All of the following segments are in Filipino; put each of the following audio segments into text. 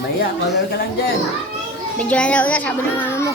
Maya, color ka lang dyan. Medyo na daw sabi ng mama mo.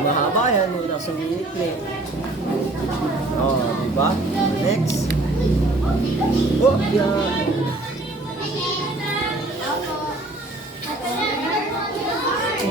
Mahaba yan, muna sa minikli. Oh, diba? Next. Oh, yan.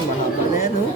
Mahaba na yan, oh.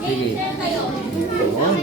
Sige. Ayan.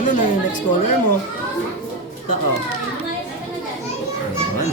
Ano na yung next color mo? Ito, oh. Ayan.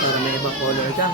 Para may iba color ka.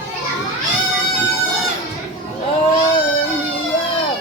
Oh, iyak!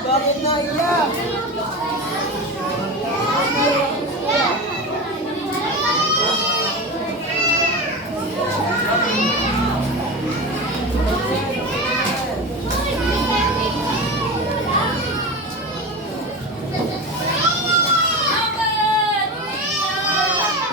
Bakit naiyak?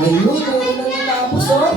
Ayun, may natapos oh.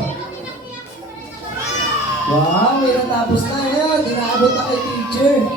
Wow, may natapos na yan. Inaabot na kay teacher.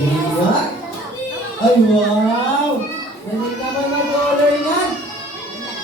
Iya. Ay, wow. Galing naman ang color niyan.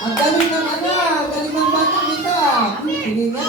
Ang galing ng ano, ang galing ng bata kita. Tingin nga.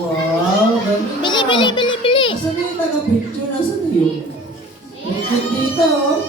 Wow, galing na. Bili. Asan na yung taga-picture? Asan na yun? Picture dito oh.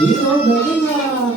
Dito, galing ah.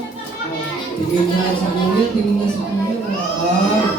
Tingin nga sa kuya, tingin nga sa kuya. Wow.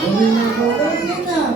Galing na po. Galing na.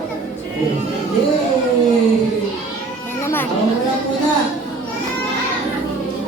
Yay! Yan naman. Ako wala po na.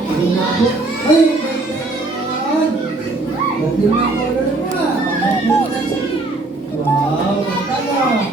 Galing na po. Ay, galing na. Galing na color na. Ako po na sa wow, ganda na.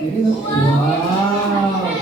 Galing na. Wow.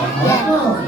Ako po.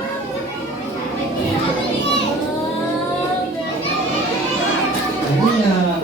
Ayun na.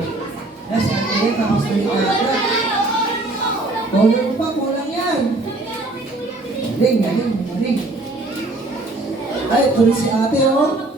Yes, okay, tapos na yung agad. Color mo pa, kulang yan. Galing. Ay, ito rin si ate, oh.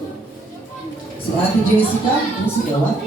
Si ate Jessica. Ano si Gawa?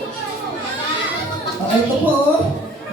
Ito po, oh.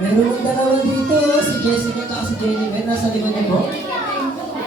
Meron ng dalawa dito, oh. Si Jessica at si Jennifer. Nasa likod niyo po.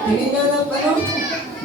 Tingin nga lang, ano?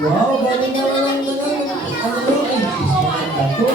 Wow, galing naman ang ano, ay, ganda to.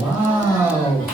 Wow.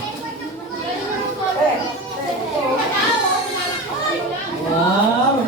Wow!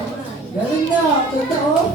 Galing na! Ganda oh!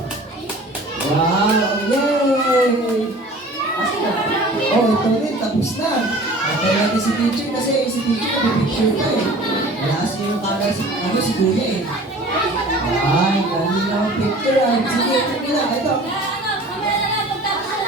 Wow! Yay! Oh, ito rin. Tapos na. Atay natin si teacher kasi si teacher na-picture pa eh. Wala kasi yung camera si kuya eh. Ay, galing na ang picture ah. Sige, sige na. Ito.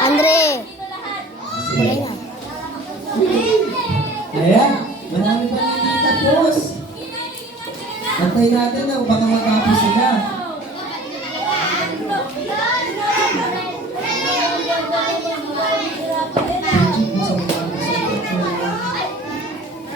Andre. Sige. Ayan. Marami pa hindi tapos. Antay natin na baka matapos sila.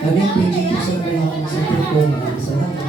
Kami PG po sa mga sa performance. Salamat.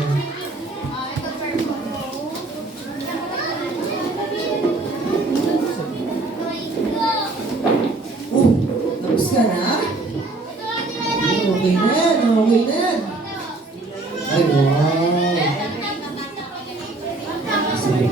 Tapos ka na? Okay na yan. Okay na yan. Ay, wow. Sige.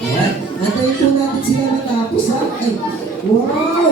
Ayan. Nantayin po natin sila matapos ha. Ay, wow.